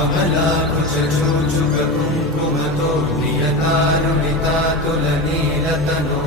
कमलाकुचूचुककुङ्कुमतो नियतारुणितातुलनीलतनो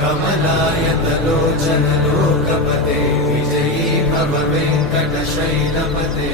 कमलायतलोचनलोकपते विजयी भव वेङ्कटशैलपते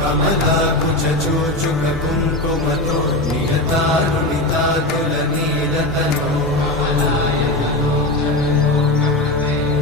कमलाकुचूचुककुङ्कुमतो नियतारुणितातुलनीलतनो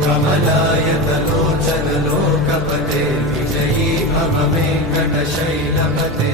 कमलायतलोचनलोकपते विजयी भव वेङ्कटशैलपते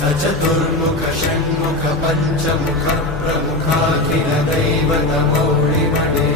सचतुर्मुख षण्मुख पञ्चमुख प्रमुखाखिल दैवतमौळिमणे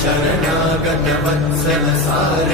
शरणागत वत्सल सार